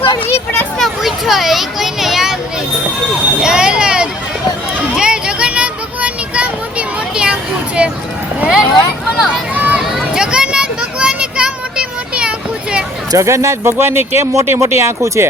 વખત ઈ પ્રશ્ન પૂછ્યો એ કોઈને યાદ નહીં. એટલે જય જગન્નાથ ભગવાનની કા મોટી મોટી આંખો છે? જગન્નાથ ભગવાનની કા મોટી મોટી આંખો છે? જગન્નાથ ભગવાનની કેમ મોટી મોટી આંખો છે?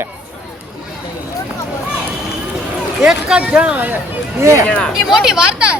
એક જ જણ એ મોટી વાર્તા.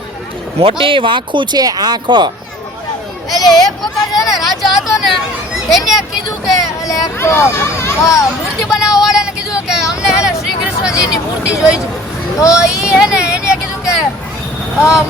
મોટી વાંખું છે આંખ. એટલે એક વખત છે ને રાજા હતો ને એને કીધું કે એટલે એક મૂર્તિ બનાવવા વાળાને કીધું કે અમને હે ને શ્રી કૃષ્ણજીની મૂર્તિ જોઈ છે. તો ઈ હે ને એને કીધું કે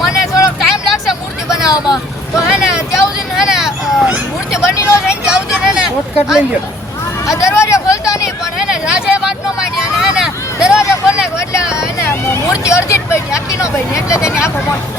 મને થોડો ટાઈમ લાગશે મૂર્તિ બનાવવામાં. તો હે ને ત્યાં સુધી હે ને મૂર્તિ બની ન જાય ત્યાં સુધી હે ને શોર્ટકટ લઈ લ્યો. આ દરવાજો ખોલતો નહીં પણ હે ને રાજાએ વાત ન માંડી અને હે ને દરવાજો ખોલી નાખ્યો એટલે હે ને મૂર્તિ અડધી જ પડી આખી ન પડી એટલે તેની આંખો મોટી.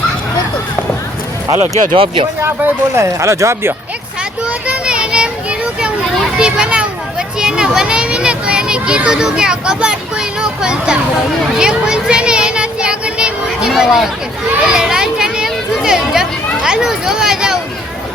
હાલો કયો જવાબ દો. આ ભાઈ બોલાય. હાલો જવાબ દો. એક સાધુ હતો ને એને એમ કીધું કે હું મૂર્તિ બનાવું. પછી એને બનાવીને તો એને કીધું હતું કે આ કબાટ કોઈ ન ખોલતા, જે ખોલશે ને એનાથી આગળ નહીં મૂર્તિ બની શકે. એટલે રાજાને એમ થયું કે હાલો જોવા જાઉં.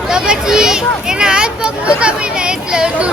તો પછી એના હાથ પગ નહોતા બન્યા એટલે અડધું.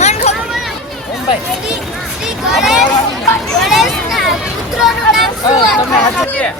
મન ખબર શ્રી ગણેશના પુત્રોનું નામ શું હતું?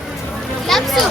લક્ષુ.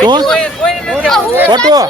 શું ખોટું?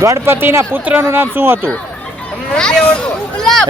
ગણપતિના પુત્રનું નામ શું હતું?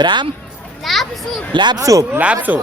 રામ. લાભસુપ. લાભસુપ.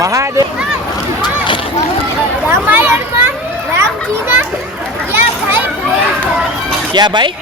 મહાદેવ. રામાયણમાં રામજીના ક્યાં ભાઈ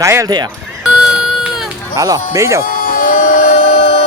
ઘાયલ થયા? હાલો બેસી જાઓ.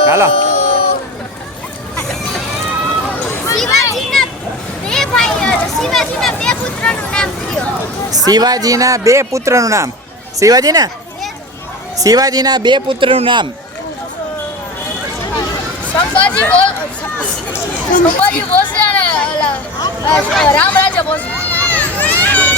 હાલો. શિવાજીના બે પુત્રનું નામ. શિવાજીના બે પુત્રનું નામ. સંભાજી ભોસલે અને રામ રાજા ભોસલે.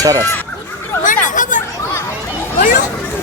સરસ.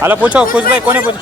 હાલો પૂછો ખુશભાઈ, કોને પૂછો?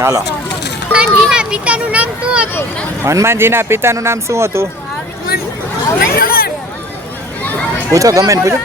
હાલો. હનુમાનજીના પિતાનું નામ શું હતું? હનુમાનજીના પિતાનું નામ શું હતું? પૂછો, ગમે ને પૂછો.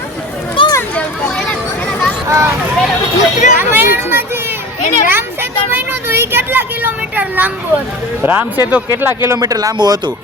રામ સેતુ કેટલા કિલોમીટર લાંબુ હતું?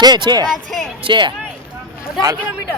છે 18 કિલોમીટર.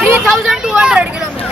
3200 કિલોમીટર.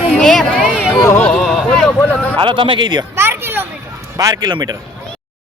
હાલો તમે કહી દો. 12 કિલોમીટર. 12 કિલોમીટર.